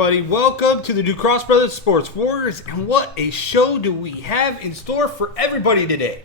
everybody. Welcome to the Ducross Brothers Sports Warriors, and what a show do we have in store for everybody today.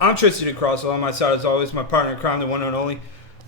I'm Tristan Ducross, along my side as always, my partner in crime, the one and only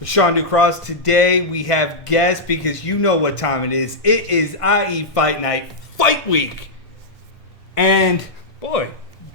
Sean Ducross. Today we have guests because you know what time it is. It is IE Fight Night, Fight Week. And boy,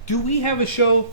do we have a show,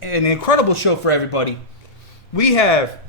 an incredible show for everybody. We have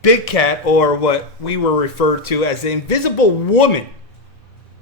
Big Cat, or what we were referred to as the Invisible Woman,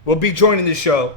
will be joining the show,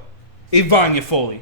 Ivania Foley.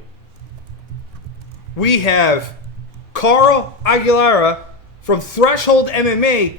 We have Carl Aguilera from Threshold MMA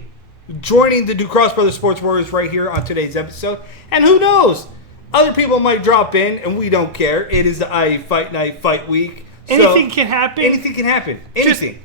joining the Ducross Brothers Sports Warriors right here on today's episode. And who knows? Other people might drop in, and we don't care. It is the IE Fight Night, Fight Week. Anything can happen. Anything can happen. Anything.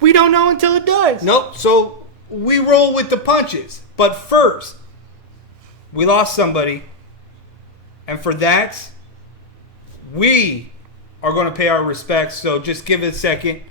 We don't know until it does. Nope. So we roll with the punches. But first, we lost somebody. And for that, we are going to pay our respects. So just give it a second.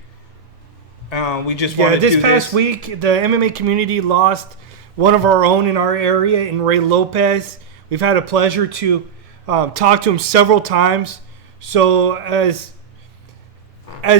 We just want to do this. This past week, the MMA community lost one of our own in our area, in Ray Lopez. We've had a pleasure to talk to him several times. So as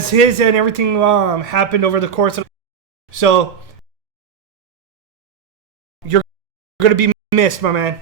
his and everything happened over the course of... So you're going to be missed, my man.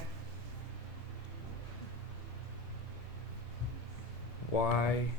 Why?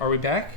Are we back?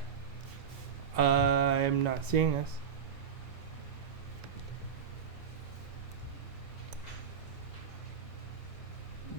I'm not seeing us.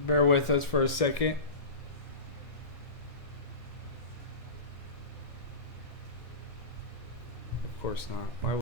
Bear with us for a second. Of course not. Why?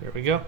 There we go.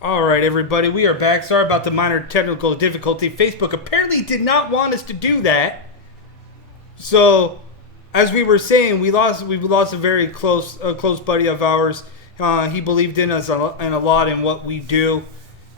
All right, everybody, we are back. Sorry about the minor technical difficulty. Facebook apparently did not want us to do that. So, as we were saying, we lost a very close buddy of ours. He believed in us and a lot in what we do,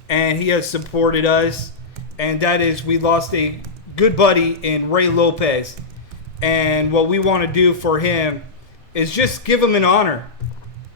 and he has supported us. And that is, we lost a good buddy in Ray Lopez. And what we want to do for him is just give him an honor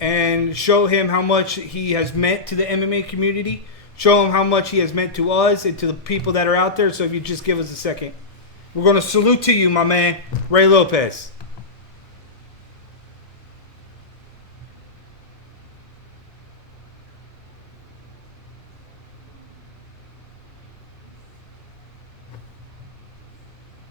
and show him how much he has meant to the MMA community. Show him how much he has meant to us and to the people that are out there. So if you just give us a second. We're going to salute to you, my man, Ray Lopez.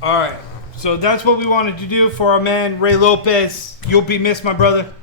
All right, so that's what we wanted to do for our man Ray Lopez. You'll be missed, my brother.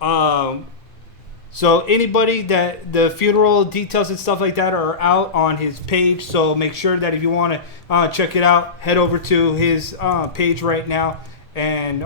So anybody that the funeral details and stuff like that are out on his page. So make sure that if you want to check it out, head over to his page right now and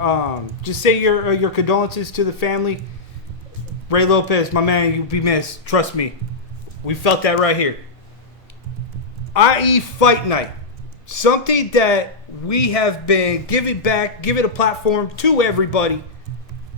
just say your condolences to the family. Ray Lopez, my man, you'll be missed. Trust me, we felt that right here. IE Fight Night. Something that we have been giving back, giving a platform to everybody,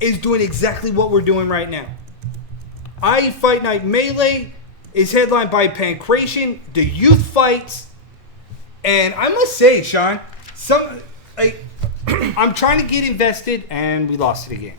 is doing exactly what we're doing right now. IE Fight Night Melee is headlined by Pancration, the youth fights, and I must say, Sean, I'm trying to get invested, and we lost it again.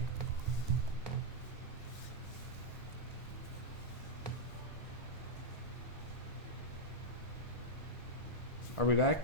Are we back?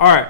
All right.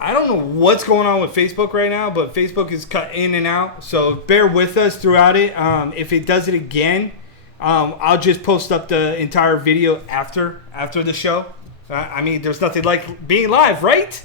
I don't know what's going on with Facebook right now, but Facebook is cut in and out. So bear with us throughout it. If it does it again, I'll just post up the entire video after the show. I mean, there's nothing like being live, right?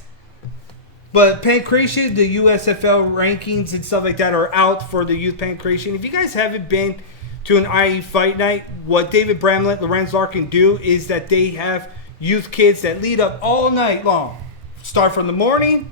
But Pancration, the USFL rankings and stuff like that are out for the youth Pancration. If you guys haven't been to an IE Fight Night, what David Bramlett, Lorenz Larkin do is that they have youth kids that lead up all night long. Start from the morning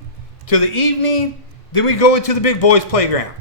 to the evening, then we go into the big boys playground.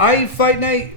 IE Fight Night,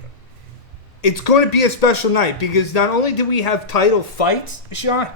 it's going to be a special night because not only do we have title fights, Sean,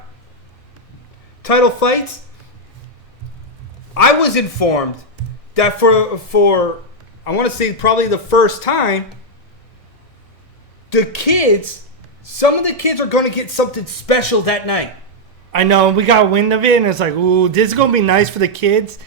title fights, I was informed that for I want to say probably the first time, the kids, some of the kids are going to get something special that night. I know, we got wind of it, and it's like, ooh, this is going to be nice for the kids.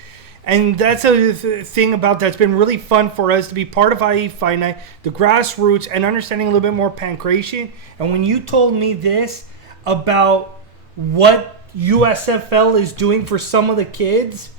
And that's a thing about that's been really fun for us to be part of IE Fight Night, the grassroots, and understanding a little bit more Pancration. And when you told me this about what USFL is doing for some of the kids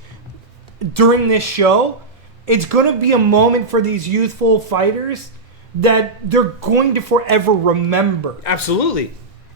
during this show, it's going to be a moment for these youthful fighters that they're going to forever remember. Absolutely.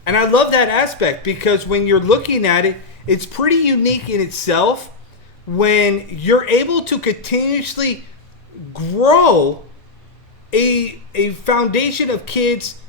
And I love that aspect because when you're looking at it, it's pretty unique in itself when you're able to continuously grow a foundation of kids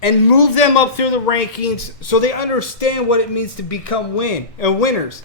and move them up through the rankings so they understand what it means to become winners.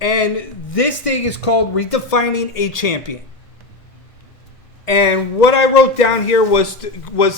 And this thing is called Redefining a Champion. And what I wrote down here was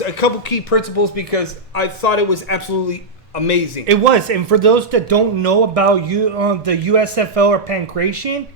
a couple key principles because I thought it was absolutely amazing. It was. And for those that don't know about the USFL or Pancration,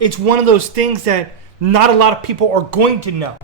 it's one of those things that not a lot of people are going to know.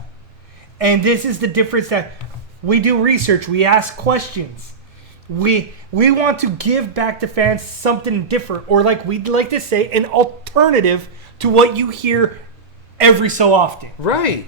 And this is the difference that we do research. We ask questions. We want to give back to fans something different, or like we'd like to say, an alternative to what you hear every so often. Right.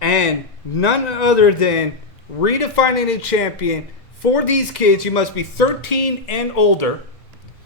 And none other than Redefining a Champion. For these kids, you must be 13 and older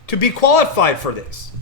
to be qualified for this.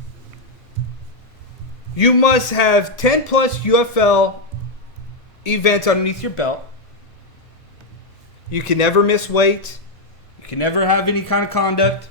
You must have 10 plus UFL events underneath your belt. You can never miss weight. You can never have any kind of conduct.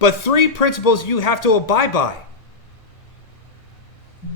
But 3 principles you have to abide by.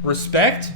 Respect,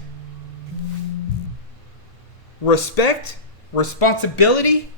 responsibility,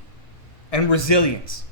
and resilience.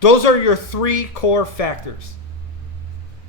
Those are your 3 core factors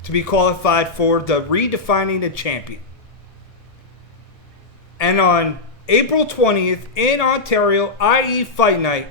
to be qualified for the Redefining a Champion. And on April 20th in Ontario, IE Fight Night,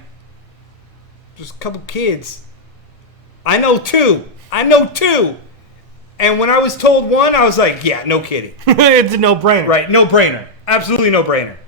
just a couple kids. I know two. And when I was told 1, I was like, yeah, no kidding. It's a no-brainer. Right, no-brainer. Absolutely no-brainer.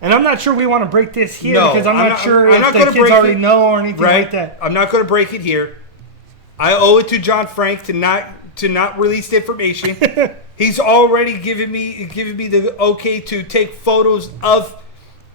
And I'm not sure we want to break this here No, because I'm not sure I'm if not the gonna kids break already it. know or anything Right? like that. I'm not going to break it here. I owe it to John Frank to not release the information. He's already given me the okay to take photos of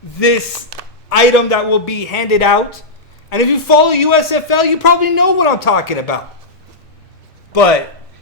this item that will be handed out. And if you follow USFL, you probably know what I'm talking about.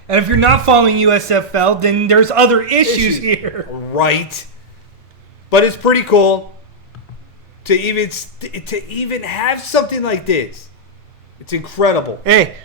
And if you're not following USFL, then there's other issues here. Right. But it's pretty cool to even have something like this. It's incredible. Hey,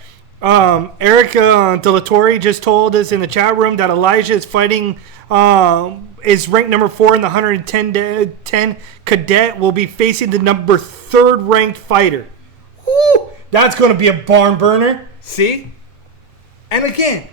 Eric De La Torre just told us in the chat room that Elijah is fighting, is ranked number 4 in the 110 cadet, will be facing the number 3rd ranked fighter. Woo! That's going to be a barn burner. See? And again,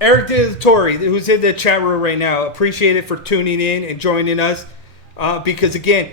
Eric De La Torre, who's in the chat room right now, appreciate it for tuning in and joining us. Because again,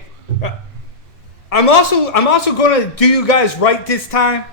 I'm also going to do you guys right this time.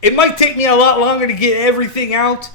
It might take me a lot longer to get everything out,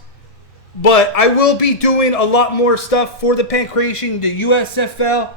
but I will be doing a lot more stuff for the Pancration, the USFL,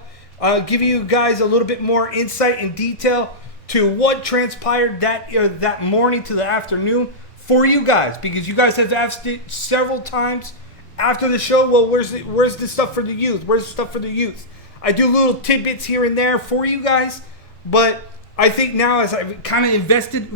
giving you guys a little bit more insight and detail to what transpired that morning to the afternoon for you guys, because you guys have asked it several times after the show. Well, where's the stuff for the youth? Where's the stuff for the youth? I do little tidbits here and there for you guys, but I think now as I've kind of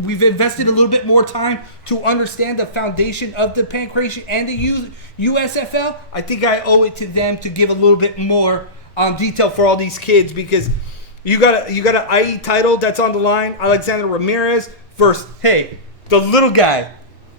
we've invested a little bit more time to understand the foundation of the pancreation and the USFL. I think I owe it to them to give a little bit more detail for all these kids, because you got an IE title that's on the line. Alexander Ramirez versus the little guy,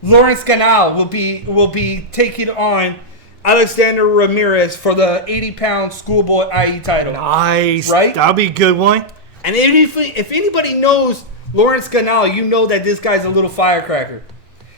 Lawrence Canal will be taking on Alexander Ramirez for the 80-pound schoolboy IE title. Nice, right? That'll be a good one. And if anybody knows Lawrence Canal, you know that this guy's a little firecracker.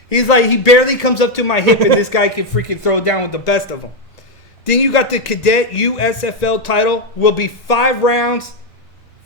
He's like, he barely comes up to my hip, and this guy can freaking throw down with the best of them. Then you got the cadet USFL title. Will be 5 rounds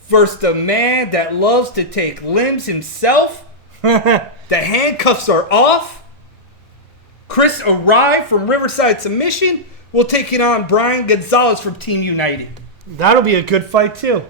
versus the man that loves to take limbs himself. The handcuffs are off. Chris Arrive from Riverside Submission will take it on Brian Gonzalez from Team United. That'll be a good fight too.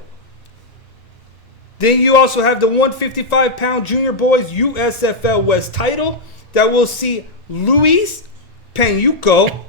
Then you also have the 155-pound Junior Boys USFL West title that will see Luis Peñuco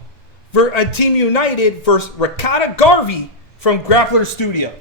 for a Team United versus Ricardo Garvey from Grappler Studio.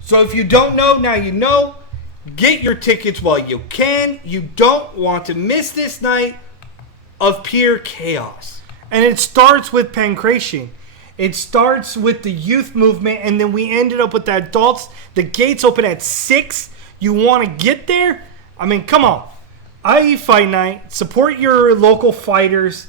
So if you don't know, now you know. Get your tickets while you can. You don't want to miss this night of pure chaos. And it starts with pancreation. It starts with the youth movement, and then we ended up with the adults. The gates open at 6. You want to get there? I mean, come on. IE Fight Night. Support your local fighters.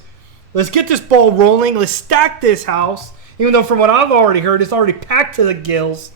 Let's get this ball rolling. Let's stack this house. Even though from what I've already heard, it's already packed to the gills.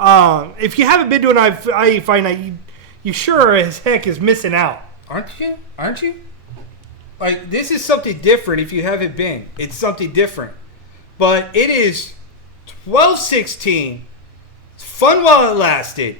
If you haven't been to an IE Fight Night, you sure as heck is missing out. Aren't you? Like, this is something different if you haven't been. It's something different. But it is 12-16. It's fun while it lasted.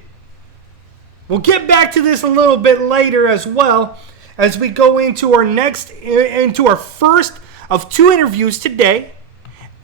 We'll get back to this a little bit later as well, as we go into our first of 2 interviews today.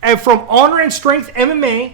And from Honor and Strength MMA,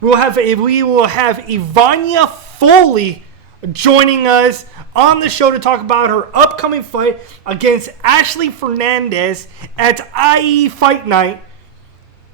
we will have Ivania Foley joining us on the show to talk about her upcoming fight against Ashley Fernandez at IE Fight Night.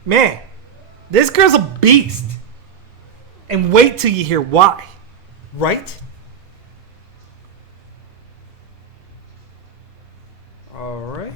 Man, this girl's a beast. And wait till you hear why. Right? All right.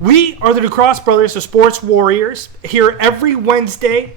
We are the DuCross Brothers, the Sports Warriors, here every Wednesday,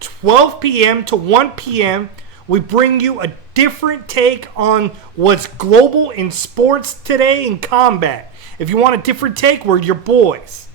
12 p.m. to 1 p.m. We bring you a different take on what's global in sports today in combat. If you want a different take, we're your boys.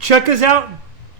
Check us out,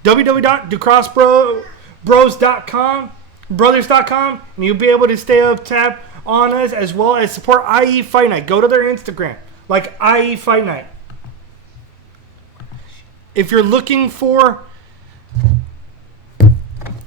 www.ducrossbrothers.com, and you'll be able to stay up tap on us as well as support IE Fight Night. Go to their Instagram, like IE Fight Night. If you're looking for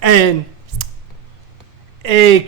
a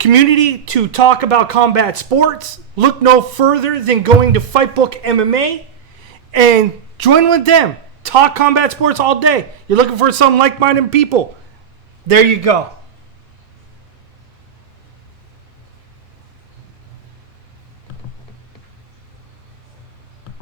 community to talk about combat sports, look no further than going to Fightbook MMA and join with them. Talk combat sports all day. You're looking for some like-minded people. There you go.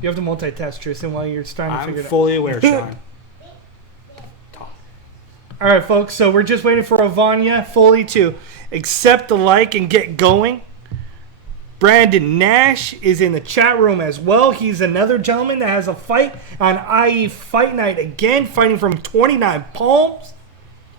You have to multitask, Tristan, while you're trying to figure it out. I'm fully aware, Sean. All right, folks, so we're just waiting for Ivania Foley to accept the like and get going. Brandon Nash is in the chat room as well. He's another gentleman that has a fight on IE Fight Night again, fighting from 29 Palms.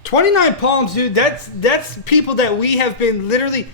29 Palms, dude, that's people that we have been literally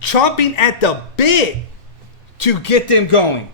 chomping at the bit to get them going.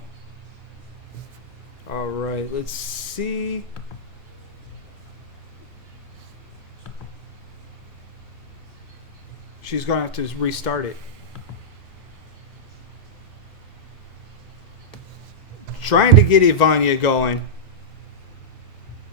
All right, let's see. She's going to have to restart it. Trying to get Ivania going.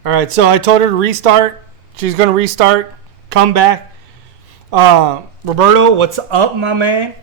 All right, so I told her to restart. She's going to restart, come back. Roberto, what's up, my man?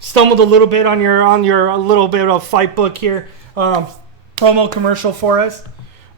Stumbled a little bit on your little bit of fight book here. Promo commercial for us.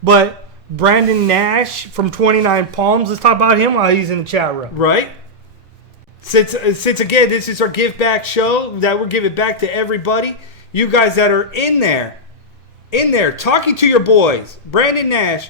But Brandon Nash from 29 Palms, let's talk about him while he's in the chat room. Right? Since again, this is our give back show that we're giving back to everybody. You guys that are in there, talking to your boys. Brandon Nash,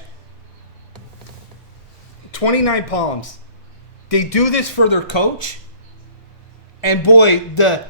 29 Palms. they do this for their coach. And boy, the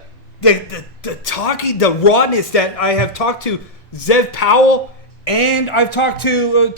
talking, the rawness that I have talked to Zev Powell and I've talked to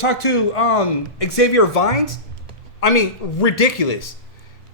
Xavier Vines. I mean, ridiculous.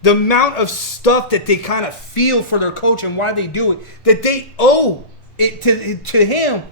The amount of stuff that they kind of feel for their coach and why they do it, that they owe it to him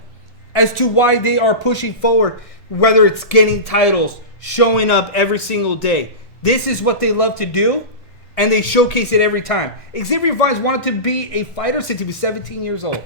as to why they are pushing forward, whether it's getting titles, showing up every single day. This is what they love to do, and they showcase it every time. Xavier Vines wanted to be a fighter since he was 17 years old.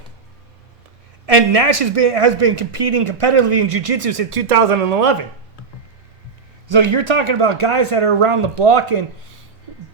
And Nash has been competing competitively in jiu-jitsu since 2011. So you're talking about guys that are around the block and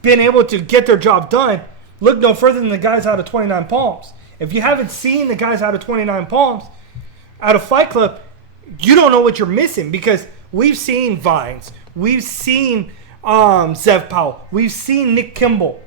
been able to get their job done. Look no further than the guys out of 29 Palms. If you haven't seen the guys out of 29 Palms, out of Fight Club, you don't know what you're missing, because we've seen Vines. We've seen Zev Powell. We've seen Nick Kimball.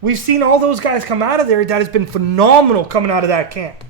We've seen all those guys come out of there. That has been phenomenal coming out of that camp.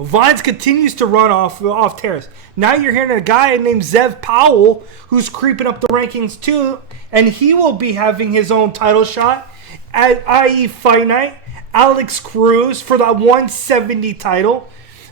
Vines continues to run off tears. Now you're hearing a guy named Zev Powell who's creeping up the rankings too, and he will be having his own title shot at IE Fight Night. Alex Cruz for the 170 title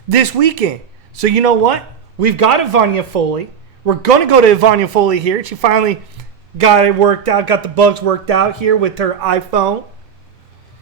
this weekend. So you know what? We've got Ivania Foley. We're going to go to Ivania Foley here. She finally got it worked out, got the bugs worked out here with her iPhone.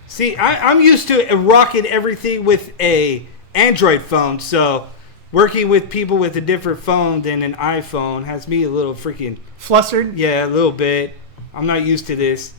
See, I'm used to rocking everything with a Android phone, so working with people with a different phone than an iPhone has me a little freaking flustered. Yeah, a little bit. I'm not used to this.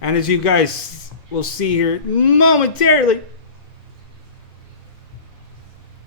And as you guys will see here momentarily.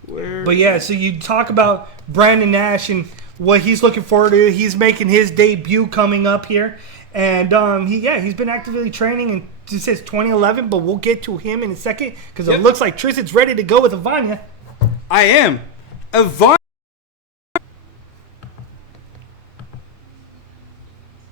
But yeah, so you talk about Brandon Nash and what he's looking forward to. He's making his debut coming up here. And he's been actively training and since 2011, but we'll get to him in a second because it looks like Tristan's ready to go with Ivania. I am. Ivania.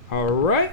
All right.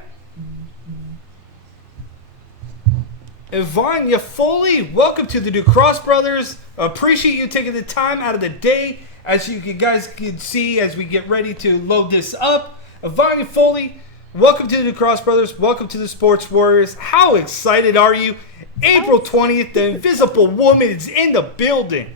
Ivania Foley, welcome to the Ducross Brothers. Appreciate you taking the time out of the day, as you guys can see as we get ready to load this up. Ivania Foley, welcome to the Ducross Brothers. Welcome to the Sports Warriors. How excited are you? April 20th, the Invisible Woman is in the building.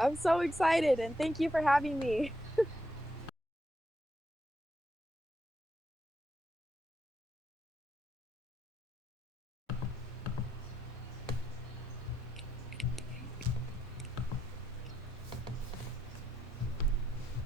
I'm so excited, and thank you for having me.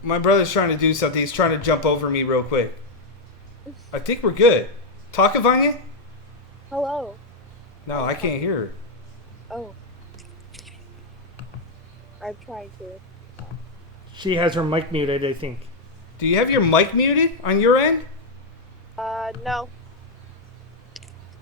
My brother's trying to do something. He's trying to jump over me real quick. I think we're good. Talk, Ivania? Hello. No, I can't hear her. Oh. I'm trying to. She has her mic muted, I think. Do you have your mic muted on your end? No.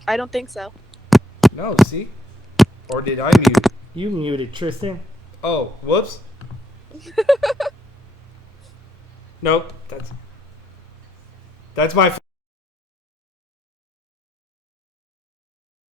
I don't think so. No, see? Or did I mute? You muted, Tristan. Oh, whoops. Nope, that's my fault.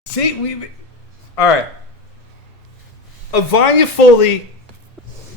See, all right. Ivania Foley,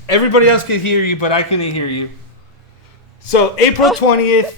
everybody else could hear you, but I couldn't hear you. So, April 20th.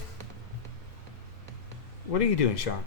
What are you doing, Sean?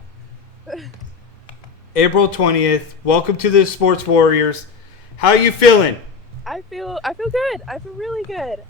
April 20th. Welcome to the Sports Warriors. How you feeling? I feel good. I feel really good.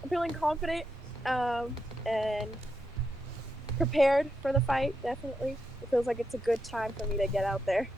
I'm feeling confident and prepared for the fight, definitely. It feels like it's a good time for me to get out there.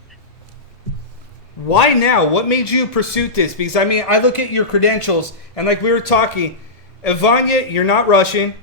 Why now? What made you pursue this? Because, I mean, I look at your credentials, and like we were talking, Ivania, you're not Russian.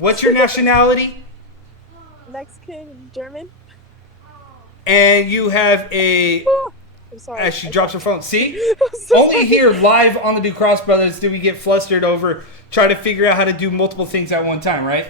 What's your nationality? Mexican, German. And you have a... I'm sorry. As she drops her phone. See? Only here live on the Ducross Brothers do we get flustered over trying to figure out how to do multiple things at one time, right?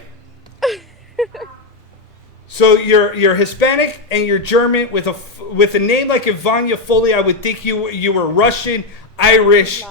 So you're Hispanic and you're German with a name like Ivania Foley. I would think you were Russian, Irish.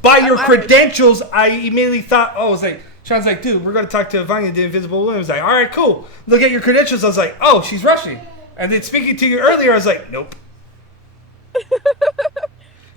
By your credentials, Irish. I immediately thought, I was like, Sean's like, dude, we're gonna talk to Ivania, the Invisible Woman. I was like, all right, cool. Look at your credentials. I was like, oh, she's Russian. And then speaking to you earlier, I was like, nope.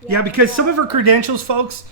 Yeah, because some of her credentials, folks,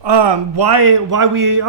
why we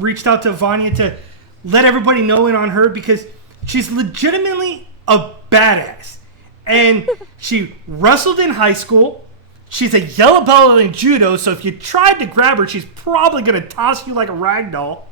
reached out to Ivania to let everybody know in on her, because She's legitimately a badass. And she wrestled in high school. She's a yellow belt in judo, so if you tried to grab her, she's probably going to toss you like a rag doll.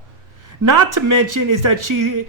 Not to mention is that she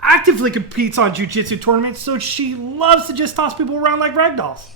actively competes on jiu-jitsu tournaments, so she loves to just toss people around like rag dolls.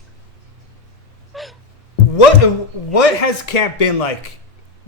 What has camp been like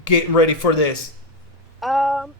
getting ready for this?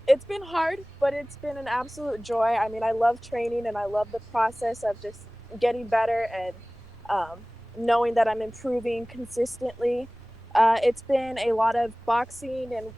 It's been hard, but it's been an absolute joy. I mean, I love training and I love the process of just getting better and knowing that I'm improving consistently. It's been a lot of boxing and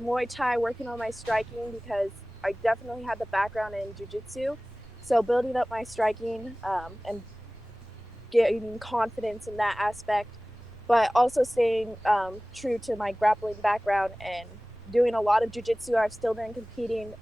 Muay Thai, working on my striking because I definitely had the background in jiu-jitsu. So building up my striking and getting confidence in that aspect, but also staying true to my grappling background and doing a lot of jiu-jitsu. I've still been competing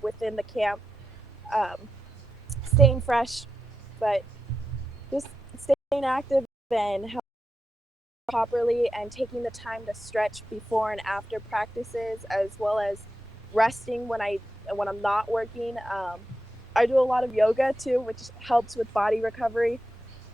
within the camp, staying fresh, but just staying active and healthy properly and taking the time to stretch before and after practices, as well as resting when I'm not working. I do a lot of yoga too, which helps with body recovery.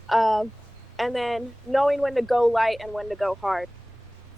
And then knowing when to go light and when to go hard.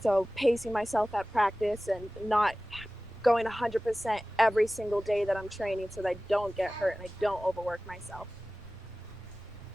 So pacing myself at practice and not going 100% every single day that I'm training so that I don't get hurt and I don't overwork myself.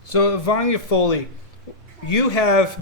So, Vanya Foley, you have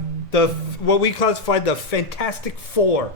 what we classified the Fantastic Four.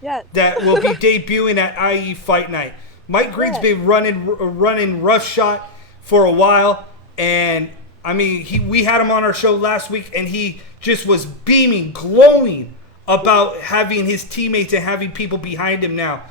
Yeah. That will be debuting at IE Fight Night. Mike Green's been running roughshod for a while, and I mean, we had him on our show last week, and he just was beaming, glowing about having his teammates and having people behind him now.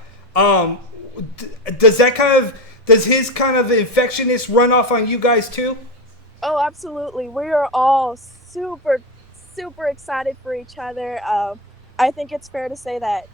Does his kind of infectiousness run off on you guys too? Oh, absolutely. We are all super, super excited for each other. I think it's fair to say that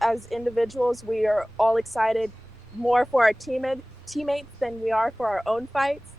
as individuals, we are all excited more for our teammates than we are for our own fights.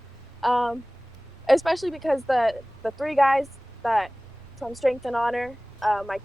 Especially because the three guys that from Strength and Honor, my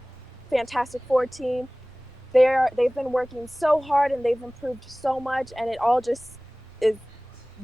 Fantastic Four team, they've been working so hard and they've improved so much, and it all just is,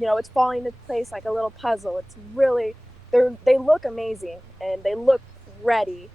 it's falling into place like a little puzzle. It's really, they look amazing and they look ready.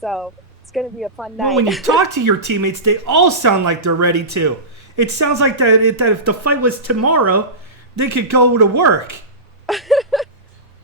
So it's going to be a fun night. Well, when you talk to your teammates, they all sound like they're ready too. It sounds like that if the fight was tomorrow, they could go to work.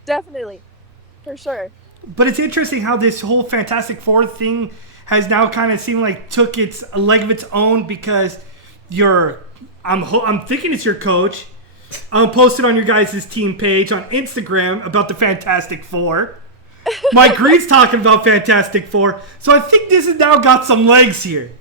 Definitely. For sure. But it's interesting how this whole Fantastic Four thing has now kind of seemed like took a leg of its own, because I'm thinking it's your coach. Posted on your guys' team page on Instagram about the Fantastic Four. Mike Green's talking about Fantastic Four. So I think this has now got some legs here.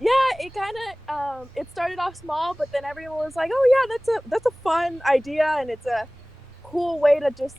Yeah, it kind of it started off small, but then everyone was like, "Oh yeah, that's a fun idea, and it's a cool way to just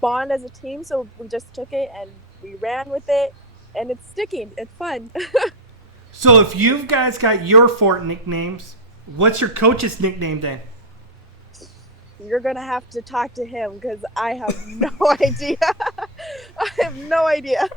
bond as a team." So we just took it and we ran with it, and it's sticking. It's fun. So if you guys got your four nicknames, what's your coach's nickname then? You're gonna have to talk to him because I have no idea. I have no idea.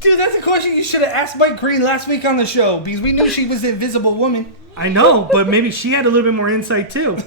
Dude, that's a question you should have asked Mike Green last week on the show, because we knew she was the Invisible Woman. I know, but maybe she had a little bit more insight too.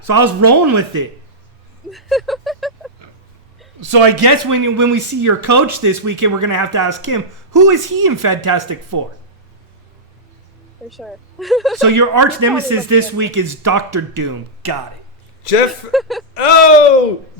So I was rolling with it. So I guess when we see your coach this weekend, we're gonna have to ask him, who is he in Fantastic Four? For sure. So your arch nemesis this week is Dr. Doom. Got it.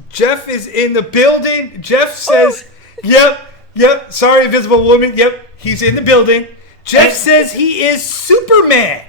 Jeff is in the building. Jeff says, Yep. Sorry, Invisible Woman. Yep, he's in the building. Jeff says he is Superman.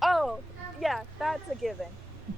Oh, yeah, that's a given.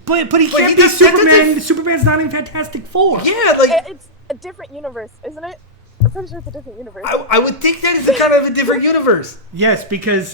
But he can't be Superman. Superman's not in Fantastic Four. Yeah, it's a different universe, isn't it? I'm pretty sure it's a different universe. I would think that is a kind of a different universe. Yes, because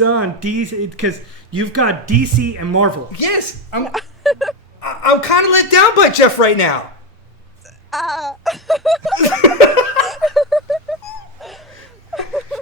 you've got DC and Marvel. Yes, I'm kind of let down by Jeff right now.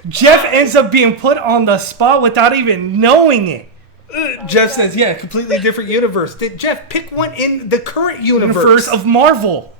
Jeff ends up being put on the spot without even knowing it. Jeff says, yeah, completely different universe. Jeff, pick one in the current universe of Marvel.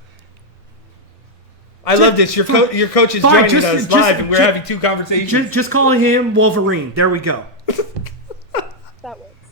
I love this. Your coach is joining us live, and we're having two conversations. Just call him Wolverine. There we go. That works.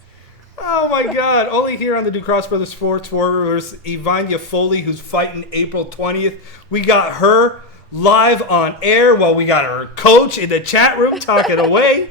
Oh my God! Only here on the Ducross Brothers Sports Warriors, Ivania Foley, who's fighting April 20th. We got her live on air while we got our coach in the chat room talking away.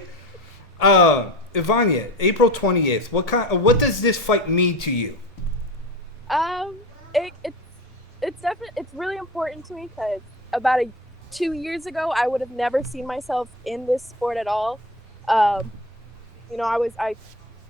Ivania, April 28th. What does this fight mean to you? It's really important to me because about 2 years ago, I would have never seen myself in this sport at all. I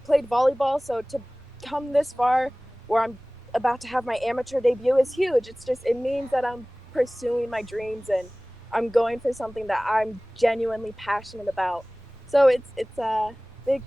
played volleyball, so to come this far where I'm about to have my amateur debut is huge. It means that I'm pursuing my dreams and I'm going for something that I'm genuinely passionate about. So it's a big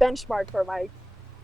benchmark for my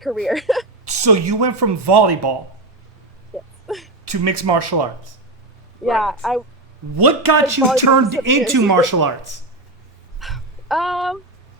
career. So you went from volleyball Yes. to mixed martial arts. Yeah, Right. What got you turned into martial arts?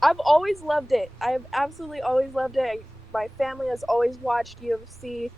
I've always loved it. I've absolutely always loved it. My family has always watched UFC.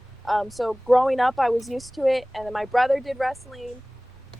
So growing up, I was used to it. And then my brother did wrestling.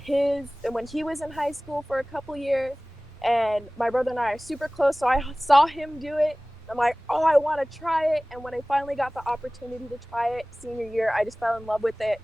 When he was in high school for a couple years, and my brother and I are super close. So I saw him do it. I'm like, oh, I want to try it. And when I finally got the opportunity to try it senior year, I just fell in love with it.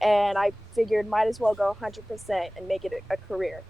And I figured might as well go 100% and make it a career.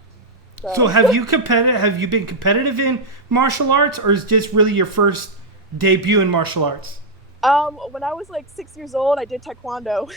So have you been competitive in martial arts, or is this really your first debut in martial arts? When I was like 6 years old, I did taekwondo.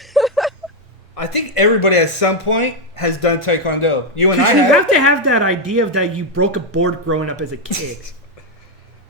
I think everybody at some point has done taekwondo. You and I You have. have to have that idea of that you broke a board growing up as a kid.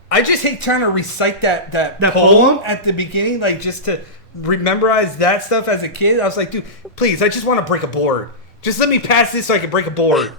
I just hate trying to recite that poem? at the beginning, like just to memorize that stuff as a kid. I was like, dude, please, I just want to break a board. Just let me pass this so I can break a board.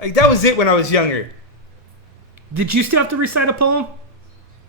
Like, that was it when I was younger. Did you still have to recite a poem?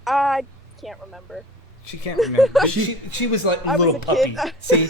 I can't remember. She can't remember. she was like a little puppy. Kid. See?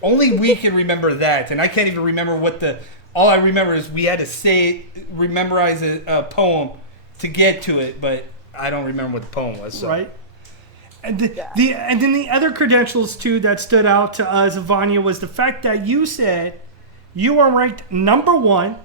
Only we can remember that, and I can't even remember all I remember is we had to memorize a poem to get to it, but I don't remember what the poem was. So. Right. And and then the other credentials too that stood out to us, Ivania, was the fact that you said you are ranked number 1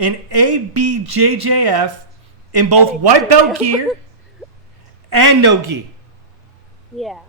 in ABJJF in both white belt gear and no gi. Yeah.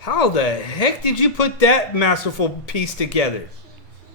How the heck did you put that masterful piece together?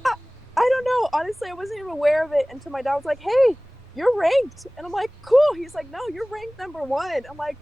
I don't know. Honestly, I wasn't even aware of it until my dad was like, hey, you're ranked. And I'm like, cool. He's like, no, you're ranked number 1. I'm like,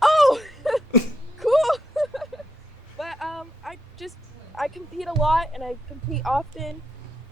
oh, cool. But I compete a lot and I compete often.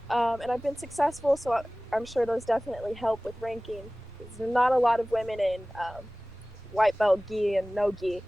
And I've been successful, so I'm sure those definitely help with ranking. There's not a lot of women in white belt gi and no gi.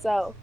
So.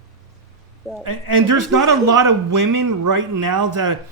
And there's not a lot of women right now that,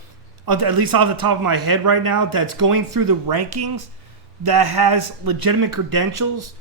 at least off the top of my head right now, that's going through the rankings that has legitimate credentials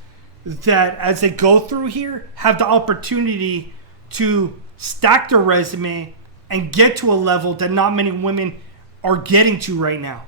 that as they go through here have the opportunity to stack their resume and get to a level that not many women are getting to right now.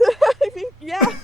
I mean, yeah.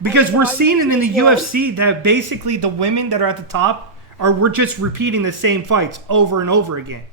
Because we're seeing it in the UFC that basically the women that are at the top we're just repeating the same fights over and over again.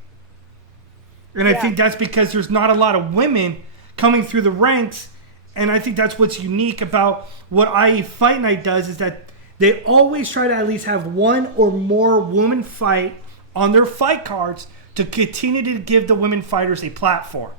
And I think that's because there's not a lot of women coming through the ranks. And I think that's what's unique about what IE Fight Night does is that they always try to at least have one or more women fight on their fight cards to continue to give the women fighters a platform.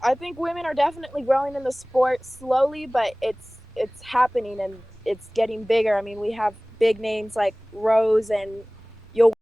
I think women are definitely growing in the sport slowly, but it's happening and it's getting bigger. I mean, we have big names like Rose and you'll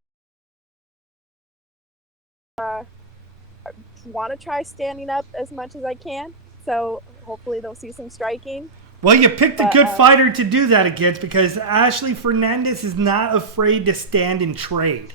want to try standing up as much as I can. So hopefully they'll see some striking. Well, you picked a good fighter to do that against because Ashley Fernandez is not afraid to stand and trade.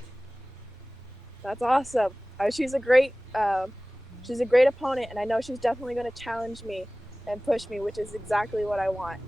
That's awesome. She's a great opponent, and I know she's definitely going to challenge me and push me, which is exactly what I want.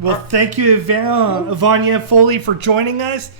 Well, thank you, Ivania Foley, for joining us.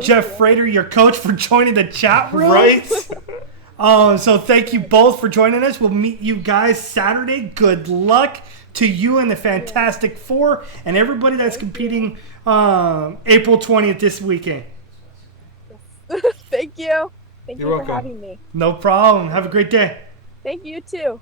Jeff Frater, your coach, for joining the chat room. Right. So thank you both for joining us. We'll meet you guys Saturday. Good luck to you and the Fantastic Four and everybody that's competing April 20th this weekend. Thank you. Thank You're you welcome. for having me. No problem. Have a great day. Thank you, too.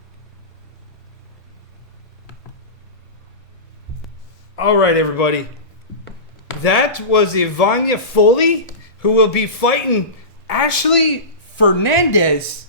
All right, everybody. That was Ivania Foley, who will be fighting Ashley Fernandez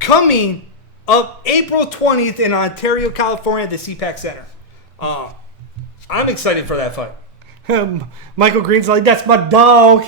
coming up April 20th in Ontario, California at the CPAC Center. I'm excited for that fight. Michael Green's like, that's my dog.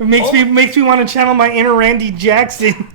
It makes me want to channel my inner Randy Jackson.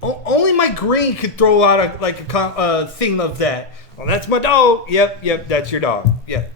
Only Mike Green could throw out a thing of that. Well, that's my dog. Yep, that's your dog. Yep.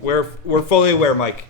We're fully aware, Mike.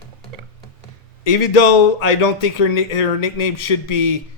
Even though I don't think her nickname should be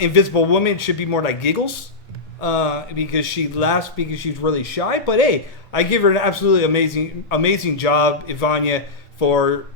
Invisible Woman, it should be more like Giggles, because she laughs because she's really shy. But hey, I give her an absolutely amazing job, Ivania, for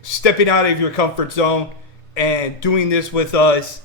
stepping out of your comfort zone and doing this with us,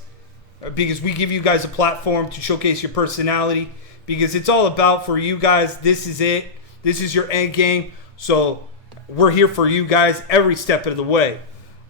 because we give you guys a platform to showcase your personality, because it's all about for you guys. This is it. This is your end game. So we're here for you guys every step of the way.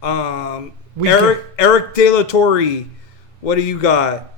Eric De La Torre, what do you got?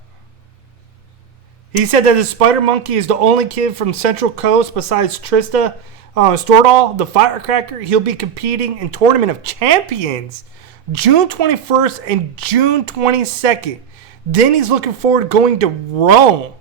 He said that the Spider Monkey is the only kid from Central Coast besides Trista Stordahl, the firecracker. He'll be competing in Tournament of Champions June 21st and June 22nd. Then he's looking forward to going to Rome.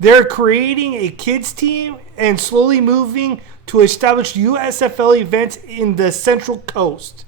They're creating a kids team and slowly moving to establish USFL events in the Central Coast.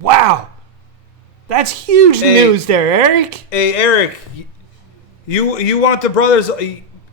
Wow. That's huge news there, Eric. Hey, Eric, you want the brothers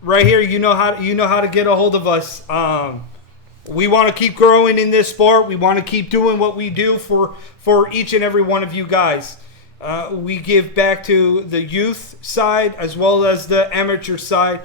right here. You know how to get a hold of us. We want to keep growing in this sport. We want to keep doing what we do for each and every one of you guys. We give back to the youth side as well as the amateur side.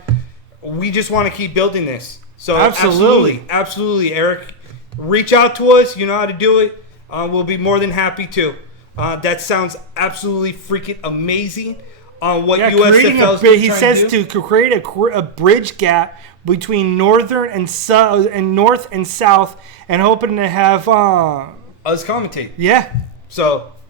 We just want to keep building this. So absolutely, Eric. Reach out to us. You know how to do it. We'll be more than happy to. That sounds absolutely freaking amazing. What USFL he says to create a bridge gap between northern and north and south, and hoping to have us commentate. Yeah. So,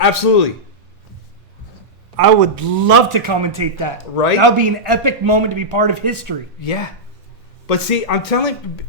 absolutely. I would love to commentate that. Right? That would be an epic moment to be part of history. Yeah. But see, I'm telling,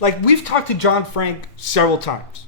like, we've talked to John Frank several times.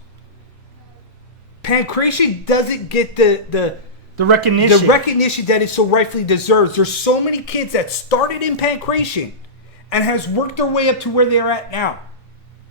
Pancration doesn't get the recognition that it so rightfully deserves. There's so many kids that started in Pancration and has worked their way up to where they're at now.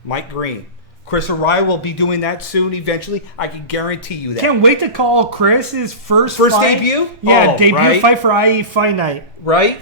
Mike Green. Chris Araya will be doing that soon eventually. I can guarantee you that. Can't wait to call Chris his first fight. Debut? Yeah, debut fight for IE Fight Night. Right?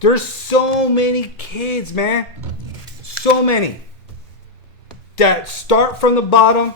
There's so many kids, man. So many. That start from the bottom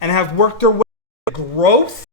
and have worked their way to growth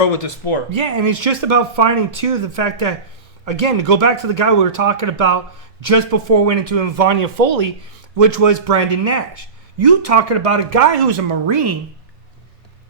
with the sport. Yeah, and it's just about finding, too, the fact that, again, to go back to the guy we were talking about just before we went into Ivania Foley, which was Brandon Nash. You talking about a guy who's a Marine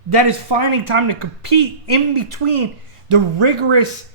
that is finding time to compete in between the rigorous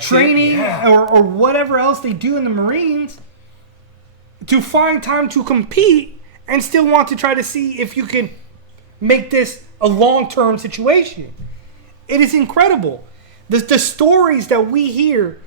training or whatever else they do in the Marines, to find time to compete and still want to try to see if you can make this a long-term situation. It is incredible. The stories that we hear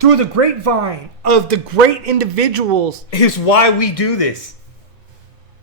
through the grapevine of the great individuals is why we do this.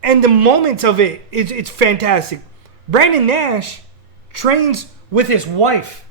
And the moments of it's fantastic. Brandon Nash trains with his wife.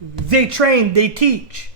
They train, they teach.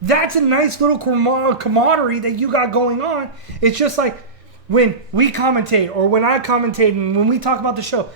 That's a nice little camaraderie that you got going on. It's just like when we commentate or when I commentate and when we talk about the show.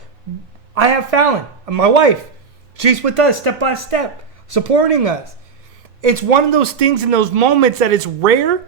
I have Fallon, my wife. She's with us step by step, supporting us. It's one of those things in those moments that it's rare,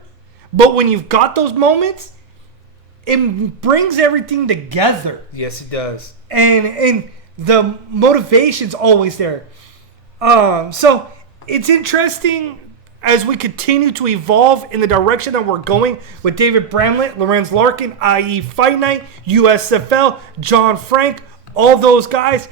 but when you've got those moments, it brings everything together. Yes, it does. And the motivation's always there. So it's interesting as we continue to evolve in the direction that we're going with David Bramlett, Lorenz Larkin, IE Fight Night, USFL, John Frank, all those guys.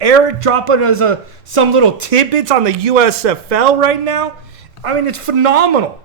Eric dropping us some little tidbits on the USFL right now. I mean, it's phenomenal.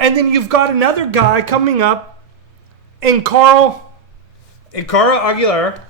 And then you've got another guy coming up in Carl Aguilar,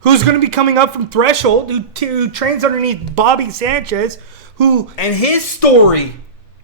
who's going to be coming up from Threshold, who trains underneath Bobby Sanchez, and his story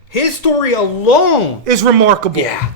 His story alone is remarkable. Yeah.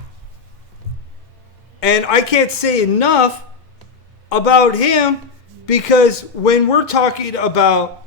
And I can't say enough about him because when we're talking about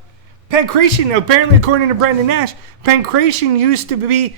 pancreation, apparently according to Brandon Nash, pancreation used to be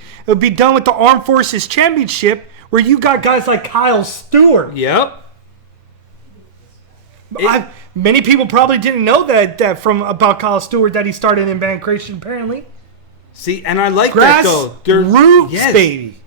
done with the Armed Forces Championship, where you got guys like Kyle Stewart. Yep. Many people probably didn't know that about Kyle Stewart, that he started in pancreation apparently. See, and I like Grass that though. Roots, baby.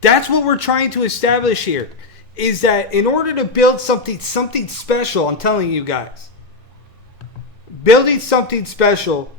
That's what we're trying to establish here. Is that in order to build something special, I'm telling you guys, building something special,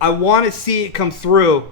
I want to see it come through.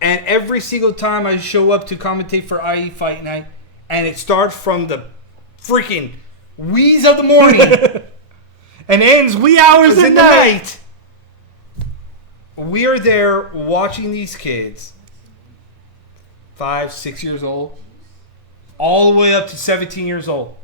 And every single time I show up to commentate for IE Fight Night, and it starts from the freaking wheeze of the morning and ends wee hours at night. We are there watching these kids, 5, 6 years old, all the way up to 17 years old,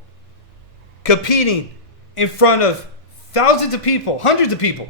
competing in front of thousands of people, hundreds of people.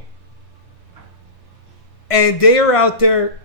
And they are out there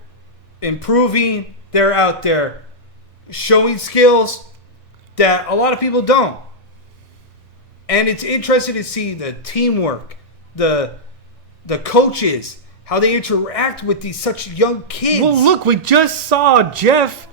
improving. They're out there showing skills that a lot of people don't. And it's interesting to see the teamwork, the coaches, how they interact with these such young kids. Well, look, we just saw Jeff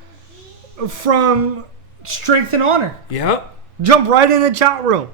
from Strength and Honor. Yep. Jump right in the chat room.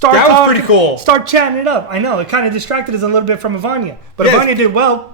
That was pretty cool. Start chatting it up. I know, it kind of distracted us a little bit from Ivania. But Yes. Ivania did well,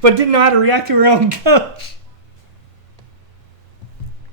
but didn't know how to react to her own coach.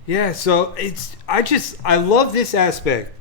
Yeah, so I love this aspect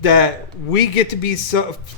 that we get to be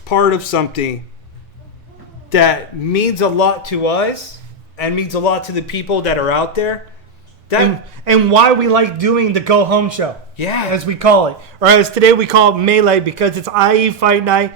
part of something that means a lot to us and means a lot to the people that are out there. And why we like doing the Go Home Show. Yeah. As we call it. Or as today we call it Melee, because it's IE Fight Night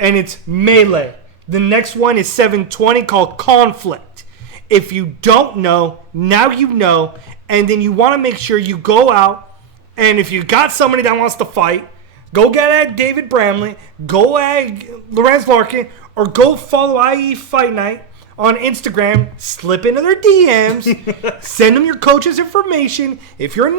and it's Melee. The next one is 720 called Conflict. If you don't know, now you know. And then you want to make sure you go out, and if you got somebody that wants to fight, go get at David Bramley, go at Lorenz Larkin, or go follow IE Fight Night on Instagram, slip into their DMs, send them your coach's information. If you're a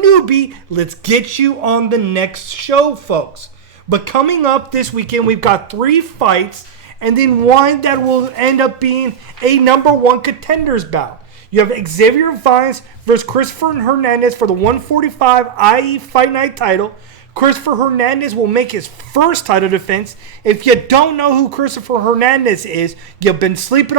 newbie, let's get you on the next show, folks. But coming up this weekend, we've got 3 fights, and then one that will end up being a number 1 contenders bout. You have Xavier Vines versus Christopher Hernandez for the 145 IE Fight Night title. Christopher Hernandez will make his first title defense. If you don't know who Christopher Hernandez is, you've been sleeping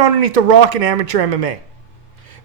underneath the rock in amateur MMA.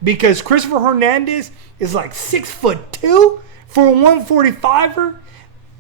Because Christopher Hernandez is like 6'2" for a 145er,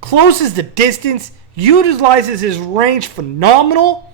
closes the distance, utilizes his range phenomenal,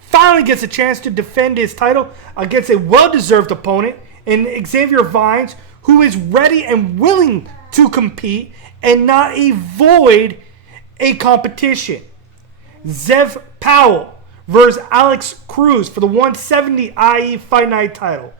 finally gets a chance to defend his title against a well-deserved opponent in Xavier Vines, who is ready and willing to compete and not avoid a competition. Zev Powell versus Alex Cruz for the 170 IE Fight Night title.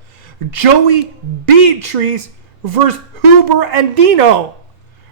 Joey Beatrice versus Huber Andino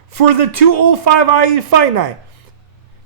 for the 205 IE Fight Night.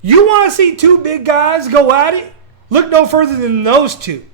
You want to see 2 big guys go at it? Look no further than those 2.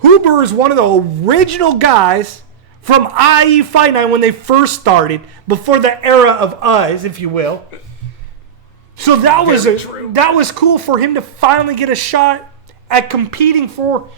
Huber is one of the original guys from IE Fight Night when they first started, before the era of us, if you will. So that was cool for him to finally get a shot at competing for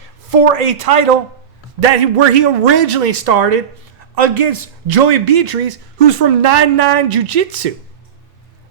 a title where he originally started against Joey Beatrice, who's from 9-9 Jiu-Jitsu.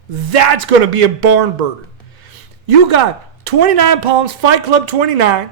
That's going to be a barn burner. You got 29 Palms, Fight Club 29,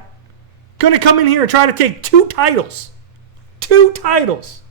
going to come in here and try to take 2 titles. 2 titles.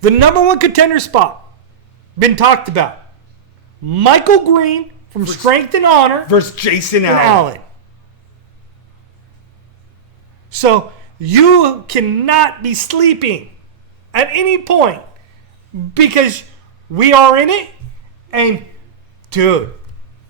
The number 1 contender spot, been talked about. Michael Green from Strength and Honor versus Jason Allen. So you cannot be sleeping at any point, because we are in it. And dude,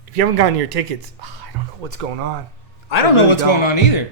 if you haven't gotten your tickets, I don't know what's going on. I don't know what's going on either.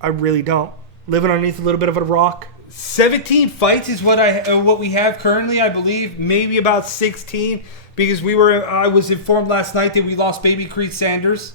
I really don't. Living underneath a little bit of a rock. 17 fights is what we have currently, I believe. Maybe about 16, because I was informed last night that we lost Baby Creed Sanders.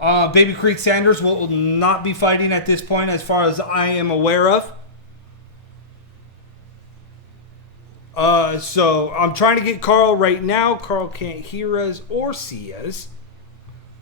Baby Creed Sanders will not be fighting at this point, as far as I am aware of. So I'm trying to get Carl right now. Carl can't hear us or see us.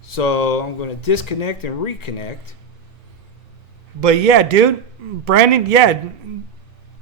So I'm going to disconnect and reconnect. But yeah, dude, Brandon, yeah,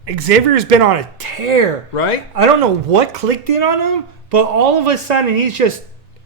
Xavier's been on a tear. Right? I don't know what clicked in on him, but all of a sudden he's just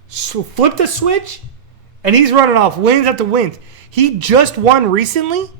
flipped a switch and he's running off wins after wins. He just won recently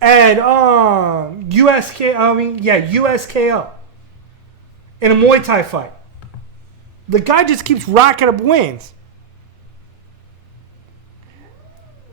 at USKO in a Muay Thai fight. The guy just keeps racking up wins.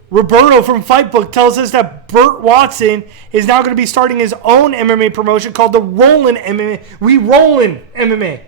Roberto from Fightbook tells us that Burt Watson is now going to be starting his own MMA promotion called the Rollin' MMA. We Rollin' MMA.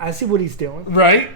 I see what he's doing. Right?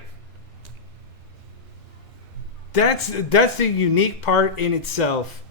That's the unique part in itself,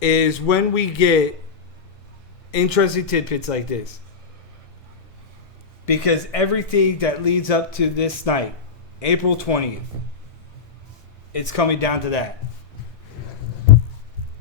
is when we get interesting tidbits like this. Because everything that leads up to this night, April 20th, it's coming down to that.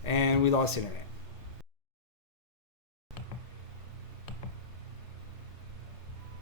And we lost internet.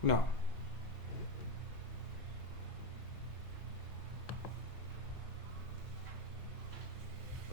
No.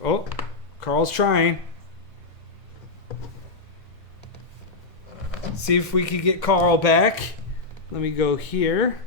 Oh, Carl's trying. See if we can get Carl back. Let me go here.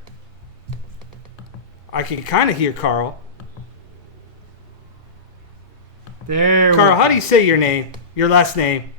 I can kind of hear Carl. There. Carl, how do you say your name? Your last name?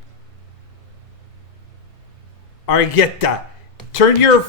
Argueta. Turn your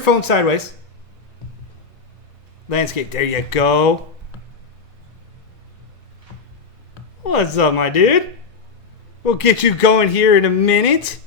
phone sideways. Landscape. There you go. What's up, my dude? We'll get you going here in a minute.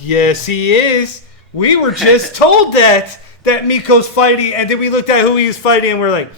Yes, he is. We were just told that Miko's fighting, and then we looked at who he was fighting, and we're like,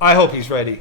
I hope he's ready.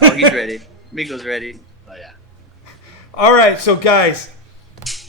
Oh, he's ready. Miko's ready. Oh, yeah. All right, so guys,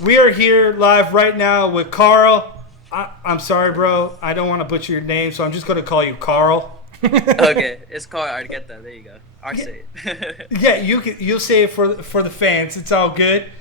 we are here live right now with Carl. I'm sorry, bro. I don't want to butcher your name, so I'm just going to call you Carl. Okay, it's called Argueta. There you go. I'll say it. Yeah, you'll say it for the fans. It's all good.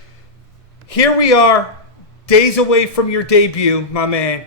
Here we are, days away from your debut, my man.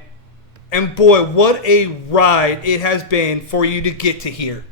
And boy, what a ride it has been for you to get to here.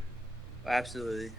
Absolutely.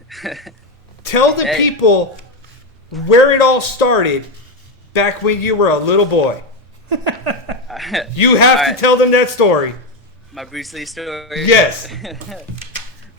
Tell the people where it all started back when you were a little boy. You have to tell them that story. My Bruce Lee story? Yes.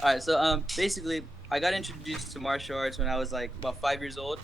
All right, so basically, I got introduced to martial arts when I was like about 5 years old.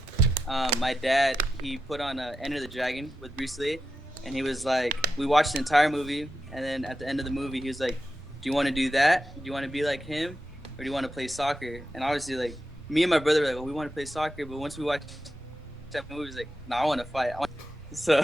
My dad, he put on Enter the Dragon with Bruce Lee, and he was like, we watched the entire movie, and then at the end of the movie, he was like, do you want to do that? Do you want to be like him? Or do you want to play soccer? And obviously, like, me and my brother were like, well, we want to play soccer, but once we watched that movie, it was like, no, I want to fight. So,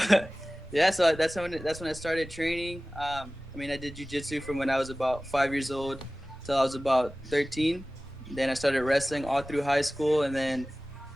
yeah, so that's when I started training. I did jiu-jitsu from when I was about 5 years old till I was about 13. Then I started wrestling all through high school, and then,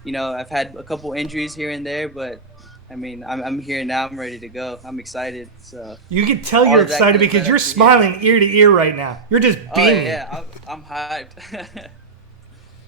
I've had a couple injuries here and there, but I'm here now. I'm ready to go. I'm excited. So you can tell you're excited because you're smiling ear to ear right now. You're just beaming. Oh, yeah, I'm hyped.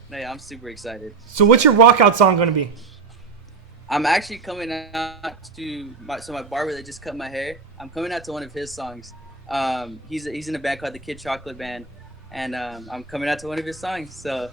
No, yeah, I'm super excited. So what's your walkout song going to be? I'm actually coming out to my barber that just cut my hair. I'm coming out to one of his songs. He's in a band called the Kid Chocolate Band, and I'm coming out to one of his songs. So,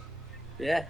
yeah.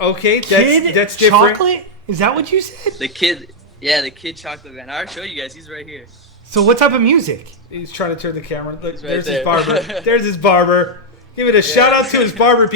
Okay, that's different. Chocolate? Is that what you said? The Kid Chocolate Band. I'll show you guys. He's right here. So what type of music? He's trying to turn the camera. Look, Right there's there. his barber. There's his barber. Give it a shout out to his barber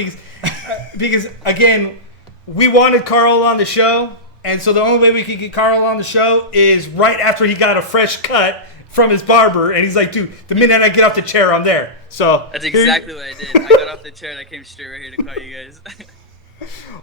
because again, we wanted Carl on the show, and so the only way we could get Carl on the show is right after he got a fresh cut from his barber, and he's like, dude, the minute I get off the chair, I'm there. So that's exactly what I did. I got off the chair and I came straight right here to call you guys.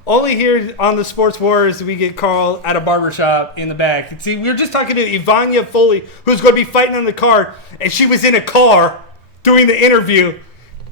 Only here on the Sports Wars do we get Carl at a barbershop in the back. And see, we were just talking to Ivania Foley, who's going to be fighting on the card, and she was in a car doing the interview.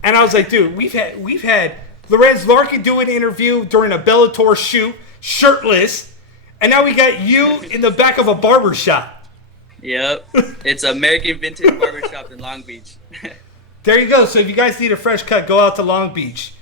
And I was like, dude, we've had Lorenz Larkin do an interview during a Bellator shoot, shirtless, and now we got you in the back of a barbershop. Yep. It's American Vintage Barbershop in Long Beach. There you go. So if you guys need a fresh cut, go out to Long Beach.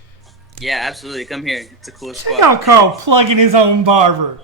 Yeah, absolutely. Come here. It's a cool Check spot. out Carl plugging his own barber.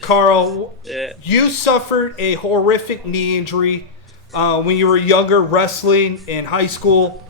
Carl, Yeah. you suffered a horrific knee injury when you were younger, wrestling in high school,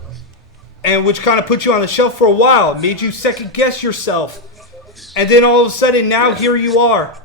and which kind of put you on the shelf for a while, made you second guess yourself, and then all of a sudden now here you are,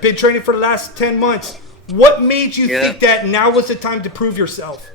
been training for the last 10 months. What made you think that now was the time to prove yourself?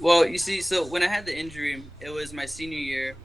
Well, you see, so when I had the injury, it was my senior year.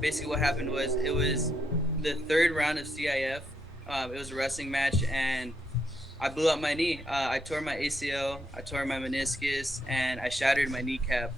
Basically, what happened was it was the third round of CIF. It was a wrestling match, and I blew up my knee. I tore my ACL, I tore my meniscus, and I shattered my kneecap.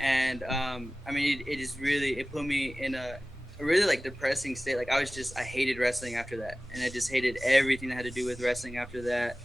And I mean, it is really, it put me in a really like depressing state. Like I hated wrestling after that, and I just hated everything that had to do with wrestling after that.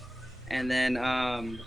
And then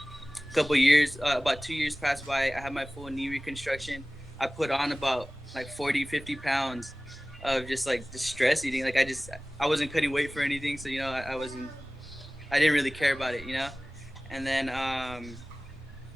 couple years, about 2 years passed by. I had my full knee reconstruction. I put on about like 40, 50 pounds of just like just stress eating. Like I wasn't cutting weight for anything. So, I didn't really care about it, And then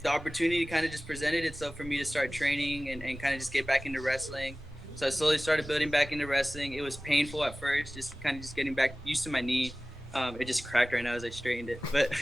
the opportunity kind of just presented itself for me to start training and kind of just get back into wrestling. So I slowly started building back into wrestling. It was painful at first, just kind of just getting back used to my knee. It just cracked right now as I straightened it. But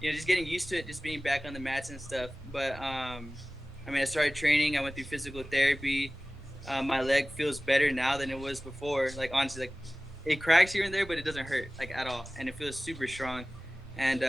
just getting used to it, just being back on the mats and stuff. But I started training. I went through physical therapy. My leg feels better now than it was before. Like honestly, like it cracks here and there, but it doesn't hurt like at all, and it feels super strong. And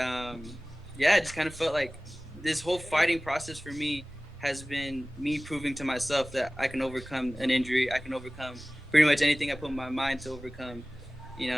it just kind of felt like this whole fighting process for me has been me proving to myself that I can overcome an injury. I can overcome pretty much anything I put my mind to overcome.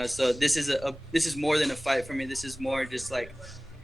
So this is more than a fight for me. This is more just like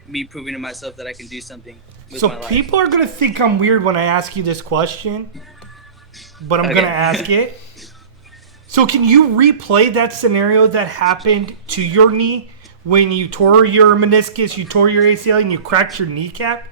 me proving to myself that I can do something with my life. So people are going to think I'm weird when I ask you this question, but I'm going to ask it. So can you replay that scenario that happened to your knee when you tore your meniscus, you tore your ACL, and you cracked your kneecap?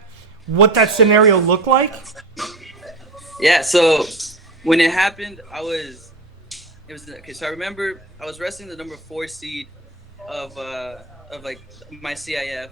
What that scenario looked like? Yeah, so when it happened, so I remember I was wrestling the number 4 seed of like my CIF,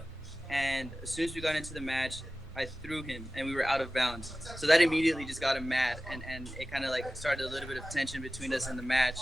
and as soon as we got into the match, I threw him and we were out of bounds. So that immediately just got him mad, and it kind of like started a little bit of tension between us in the match.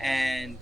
And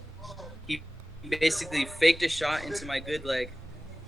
he basically faked a shot into my good leg,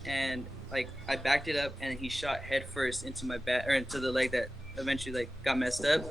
and like I backed it up, and he shot head first into my back or into the leg that eventually like got messed up.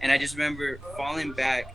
And I just remember falling back,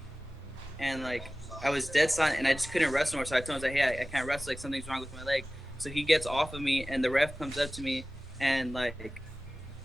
and like I was dead silent, and I just couldn't wrestle more. So I told him, hey, I can't wrestle. Like something's wrong with my leg. So he gets off of me, and the ref comes up to me, and like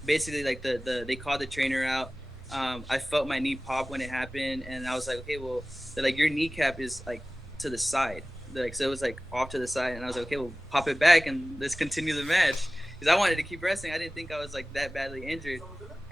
basically like they called the trainer out. I felt my knee pop when it happened, and I was like, okay, well, they're like, your kneecap is like to the side. So it was like off to the side, and I was like, okay, well, pop it back and let's continue the match, because I wanted to keep wrestling. I didn't think I was like that badly injured.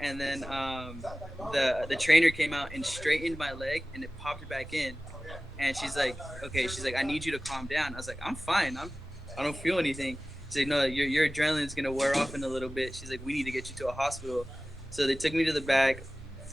And then the trainer came out and straightened my leg, and it popped it back in. And she's like, okay, I need you to calm down. I was like, I'm fine. I don't feel anything. She's like, no, your adrenaline's gonna wear off in a little bit. She's like, we need to get you to a hospital. So they took me to the back,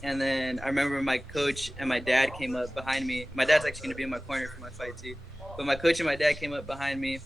and then I remember my coach and my dad came up behind me. My dad's actually gonna be in my corner for my fight too. But my coach and my dad came up behind me,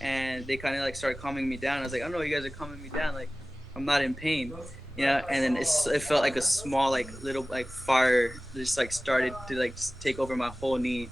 and they kind of like started calming me down. I was like, I don't know, you guys are calming me down. Like, I'm not in pain. And then it felt like a small, like little, like fire just like started to like just take over my whole knee.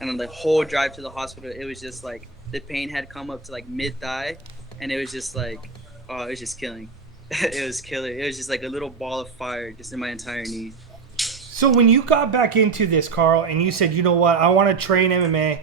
And on the whole drive to the hospital, it was just like the pain had come up to like mid thigh, and it was just like, oh, it was just killing. It was killer. It was just like a little ball of fire just in my entire knee. So when you got back into this, Carl, and you said, you know what, I want to train MMA,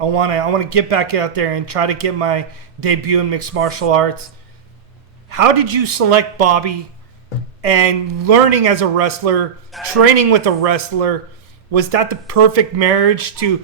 I want to get back out there and try to get my debut in mixed martial arts. How did you select Bobby? And learning as a wrestler, training with a wrestler, was that the perfect marriage to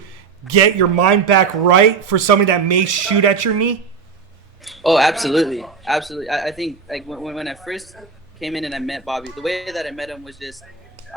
get your mind back right for somebody that may shoot at your knee? Oh, absolutely. Absolutely. I think like when I first came in and I met Bobby, the way that I met him was just,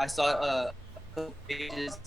I saw a couple pages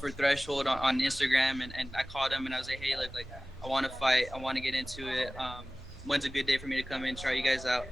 for Threshold on Instagram, and I called him and I was like, hey, look, like I want to fight. I want to get into it. When's a good day for me to come in, try you guys out?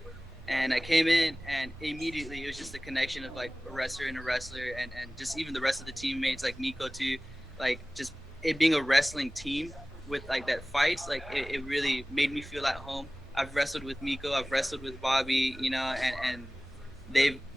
And I came in, and immediately it was just the connection of like a wrestler and a wrestler, and just even the rest of the teammates, like Nico too, like just it being a wrestling team with like that fights, like it really made me feel at home. I've wrestled with Miko, I've wrestled with Bobby, and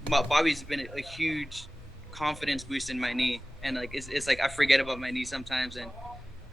Bobby's been a huge confidence boost in my knee, and like it's like I forget about my knee sometimes, and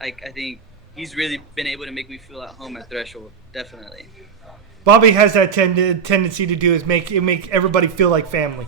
like I think he's really been able to make me feel at home at Threshold, definitely. Bobby has that tendency to do is make everybody feel like family.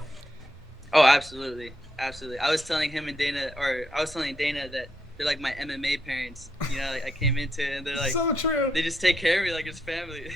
Oh, absolutely. Absolutely. I was telling Dana that they're like my MMA parents. You know, like I came into it and they're like, So true. they just take care of me like it's family.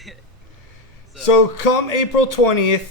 So come April 20th,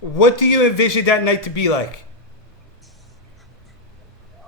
what do you envision that night to be like?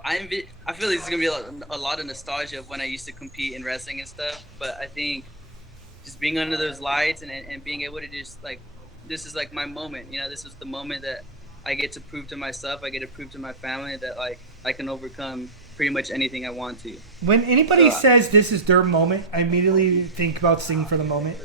I feel like it's going to be a lot of nostalgia of when I used to compete in wrestling and stuff. But I think just being under those lights and being able to just like, this is like my moment. You know, this is the moment that I get to prove to myself, I get to prove to my family that like I can overcome pretty much anything I want to. When anybody says this is their moment, I immediately think about Sing for the Moment.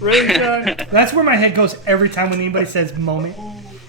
Really, John? That's where my head goes every time when anybody says moment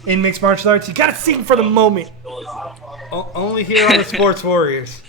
in mixed martial arts. You gotta sing for the moment. Only here on the Sports Warriors.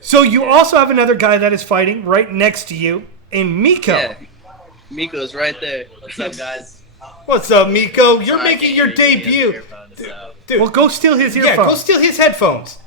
So you also have another guy that is fighting right next to you, in Miko. Yeah, Miko's right there. What's up, guys? What's up, Miko? You're making your debut. Dude, Well, go steal his earphones. yeah, go steal his headphones.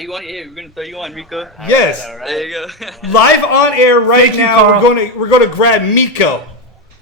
You want? Yeah, we're gonna throw you on, Rico. Yes. There you go. Live on air right Thank you, now. Carl. We're going to grab Miko.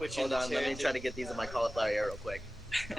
Hold on, let me try to get these in my cauliflower ear real quick.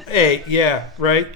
Hey, yeah, right.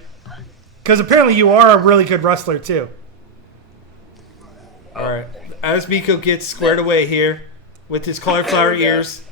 Because apparently you are a really good wrestler, too. All right. As Miko gets squared away here with his cauliflower ears.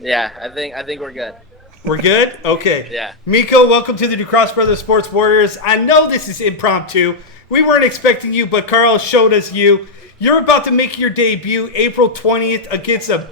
Yeah, I think we're good. We're good? Okay. Yeah. Miko, welcome to the Ducross Brothers Sports Warriors. I know this is impromptu. We weren't expecting you, but Carl showed us you. You're about to make your debut April 20th against a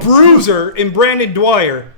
bruiser in Brandon Dwyer.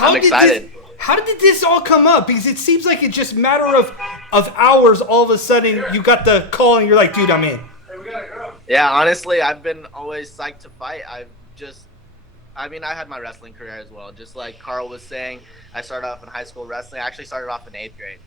I'm excited. How did this all come up? Because it seems like it's just a matter of hours. All of a sudden, you got the call and you're like, dude, I'm in. Yeah, honestly, I've been always psyched to fight. I had my wrestling career as well. Just like Carl was saying, I started off in high school wrestling. I actually started off in 8th grade.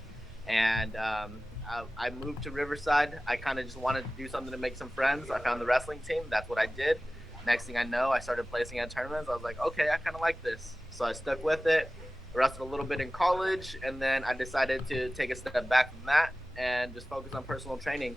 And I moved to Riverside. I kind of just wanted to do something to make some friends. I found the wrestling team. That's what I did. Next thing I know, I started placing at tournaments. I was like, okay, I kind of like this. So I stuck with it. Wrestled a little bit in college, and then I decided to take a step back from that and just focus on personal training.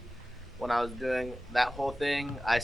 When I was doing that whole thing, I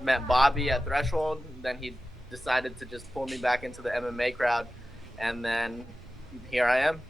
met Bobby at Threshold. Then he decided to just pull me back into the MMA crowd, and then here I am.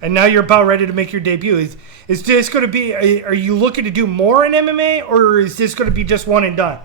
And now you're about ready to make your debut. Is this going to be, are you looking to do more in MMA, or is this going to be just one and done?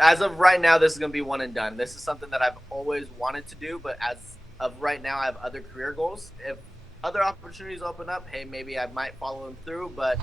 As of right now, this is going to be one and done. This is something that I've always wanted to do, but as of right now, I have other career goals. If other opportunities open up, hey, maybe I might follow them through, but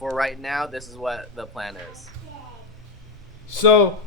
for right now, this is what the plan is. So,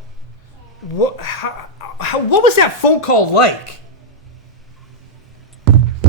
what was that phone call like?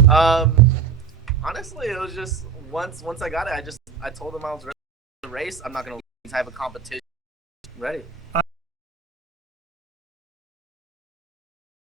Honestly, it was just once I got it, I told them I was ready to race. I'm not going to have a competition. Ready.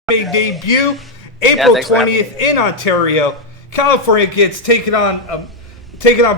Debut April thanks for having 20th in Ontario. California gets taken on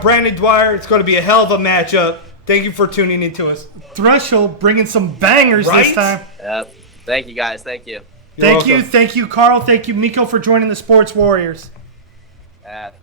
Brandon Dwyer. It's going to be a hell of a matchup. Thank you for tuning into us. Threshold bringing some bangers Right? this time. Yep. Thank you, guys. Thank you. Thank you, welcome. Carl. Thank you, Miko, for joining the Sports Warriors.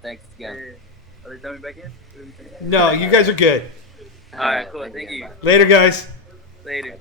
Thanks again. Are they throwing me back in? No, you guys are good. All right, cool. Thank you. Later, guys. Later.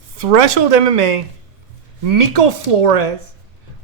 Threshold MMA, Miko Flores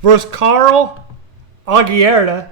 versus Carl Aguilera.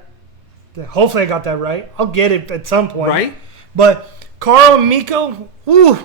Hopefully I got that right. I'll get it at some point. Right? But Carl and Miko, woo,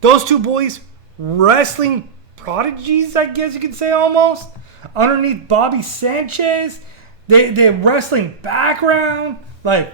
those two boys, wrestling prodigies, I guess you could say almost. Underneath Bobby Sanchez, they have wrestling background. Like,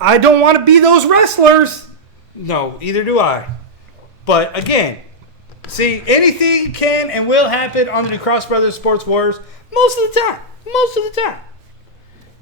I don't want to be those wrestlers. No, either do I. But again, see, anything can and will happen on the Ducross Brothers Sports Warriors most of the time. Most of the time.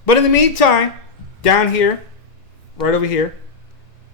But in the meantime, down here, right over here,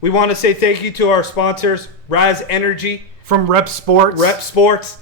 we want to say thank you to our sponsors, Raz Energy From Rep Sports. Rep Sports.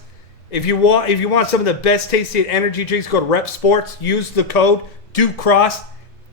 If you want some of the best tasty energy drinks, go to Rep Sports. Use the code DUCROSS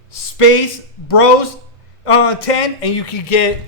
space bros 10, and you can get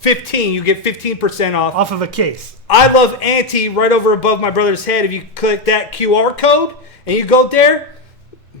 15. You get 15% off Off of a case. I Love Auntie right over above my brother's head. If you click that QR code and you go there,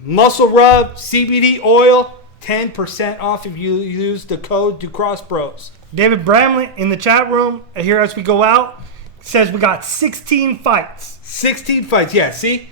muscle rub, CBD oil, 10% off if you use the code DuCrossBros. David Bramlett in the chat room here as we go out says we got 16 fights. 16 fights, yeah, see?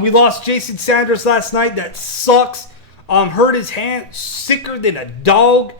We lost Jason Sanders last night. That sucks. Hurt his hand, sicker than a dog.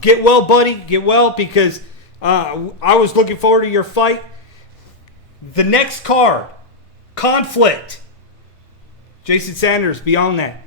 Get well, buddy. Get well, because I was looking forward to your fight. The next card, Conflict. Jason Sanders, beyond that.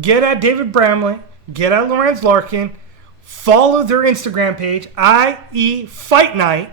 Get at David Bramlett. Get at Lorenz Larkin. Follow their Instagram page, IE Fight Night.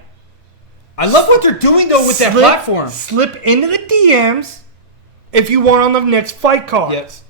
I love what they're doing, though, with that platform. Slip into the DMs if you want on the next fight card. Yes.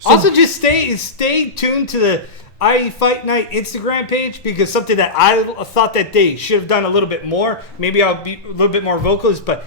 So, Also, just stay tuned to the IE Fight Night Instagram page, because something that I thought that they should have done a little bit more. Maybe I'll be a little bit more vocalist, but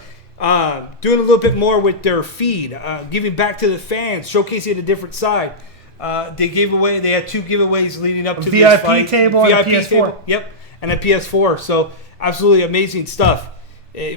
doing a little bit more with their feed, giving back to the fans, showcasing a different side. They had 2 giveaways leading up to this fight. VIP table and a PS4. Table, yep, and a PS4. So absolutely amazing stuff.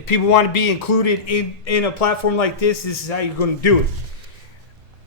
People want to be included in a platform like this. This is how you're going to do it.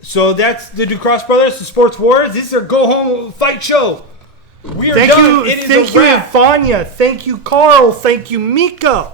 So that's the Ducross Brothers, the Sports Warriors. This is their go home fight show. We are done. Thank you, Vanya. Thank you, Carl. Thank you, Mika.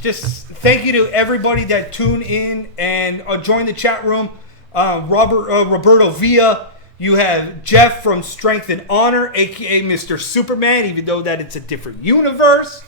Just thank you to everybody that tuned in and joined the chat room. Roberto Villa. You have Jeff from Strength and Honor, a.k.a. Mr. Superman, even though that it's a different universe.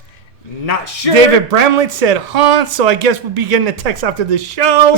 Not sure. David Bramlett said, so I guess we'll be getting a text after the show.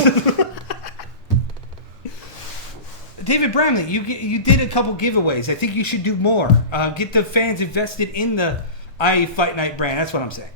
David Bramlett, you did a couple giveaways. I think you should do more. Get the fans invested in the IE Fight Night brand. That's what I'm saying.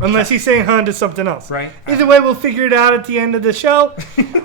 Unless he's saying to something else. Right. Either way, we'll figure it out at the end of the show.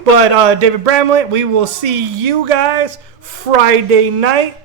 But David Bramlett, we will see you guys Friday night.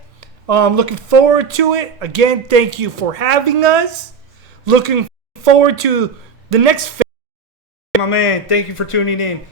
Looking forward to it. Again, thank you for having us. Looking forward to the next my man, thank you for tuning in.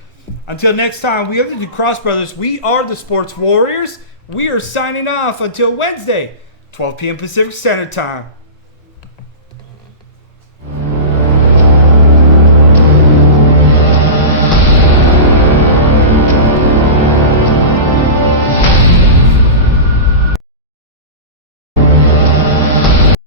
Until next time, we are the Ducross Brothers. We are the Sports Warriors. We are signing off until Wednesday, 12 p.m. Pacific Standard Time.